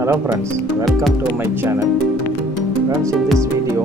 Hello friends, welcome to my channel. Friends, in this video,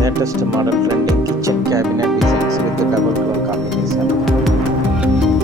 latest model trending kitchen cabinet designs with the double door combination.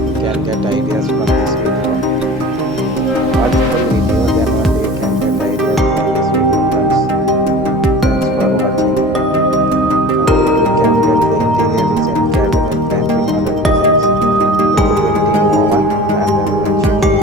You can get ideas from this video. Watch the video, then only you can get ideas from this video, friends. Thanks for watching. You can get the interior design cabinet pantry model designs with the built-in oven and the wooden chimney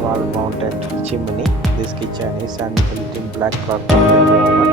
wall mounted. Chimney. This kitchen is an built-in black carpet oven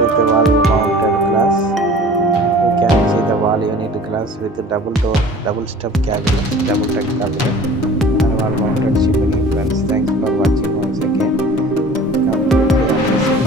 with the wall mounted glass. You can see the wall unit glass with the double door, double step cabinet, double deck cabinet, and wall mounted chimney. Friends, thanks for watching once again. Completely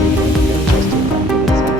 amazing, interesting combination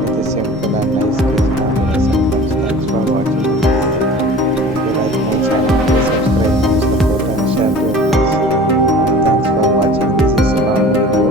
with a simple and nice combination. Friends, thanks for watching. If you like my channel, please subscribe, support, and share to your friends. Thanks for watching. This is a long video.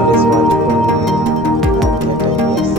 Please watch full video and get ideas.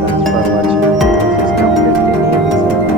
Thanks for watching. This is completely new design.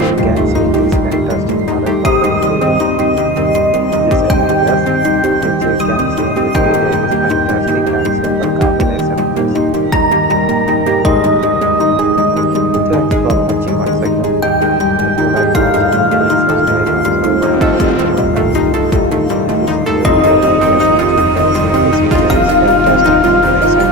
You can see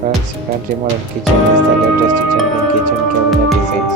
Friends, pantry model kitchen is the latest trending kitchen cabinet designs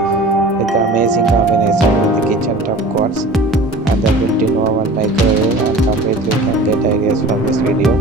with the amazing combination with the kitchen top quartz and the built-in oven microwave and completely you can get ideas from this video.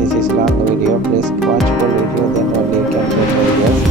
This is long video. Please watch full video, then only you can get ideas.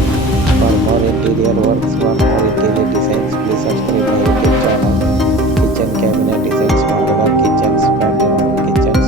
For more interior works, for more interior designs, please subscribe my YouTube channel. Kitchen cabinet designs, modular kitchens, pantry model kitchens.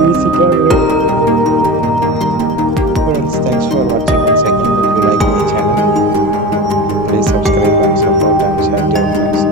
Easy cabinet. Friends, thanks for watching once again. If you like my channel, please subscribe and support and share to your friends.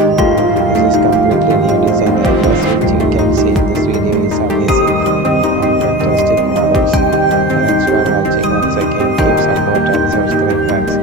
This is completely new design ideas which you can see in this video is amazing and fantastic models. Thanks for watching once again. Keep support and subscribe friends.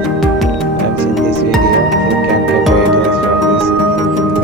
Friends, in this video you can get ideas from this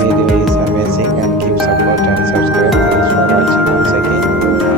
video is amazing and keep support and subscribe. Thanks for watching once again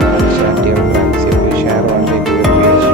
and share to your friends. If you share one video page,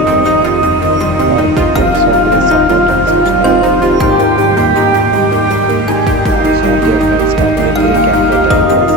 more people, so please support and subscribe. Share to your friends. Completely you can get ideas.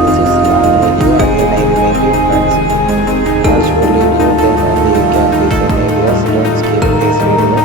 This is long video. Again I remind you friends. Watch full video, then only you can design ideas. Don't skip this video.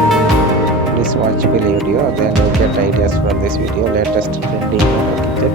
Please watch full video, then you get ideas from this video. Latest trending kitchen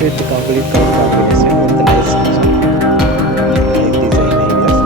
with complete color combination with nice design ideas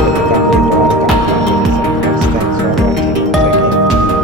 with complete wall combination. Friends, thanks for watching once again.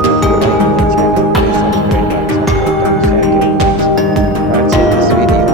If you like my channel, please subscribe and support and share your friends. Friends, in this video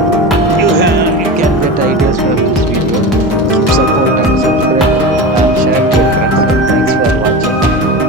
you can get ideas from this video. Keep support and subscribe and share to your friends. Thanks for watching.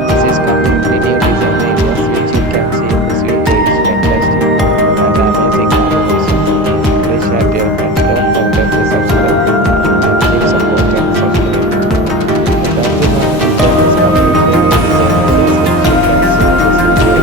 This is completely new design ideas which you can see in this video is fantastic and amazing models. Please share to your friends. Don't forget to subscribe and keep support and subscribe. The pantry model kitchen is completely new design ideas which you can see in this video is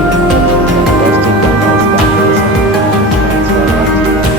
fantastic and nice combination. Thanks for watching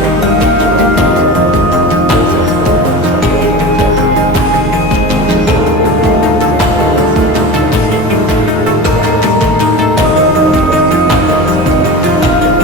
once again. Please subscribe and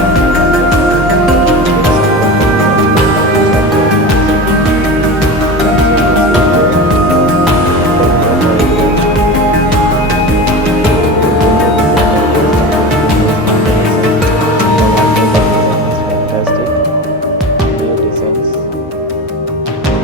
support and share.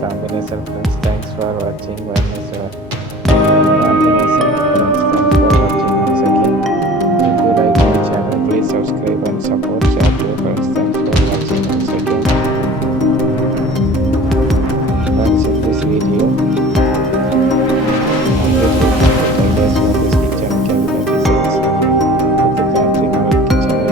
Combination friends, thanks for watching. One is combination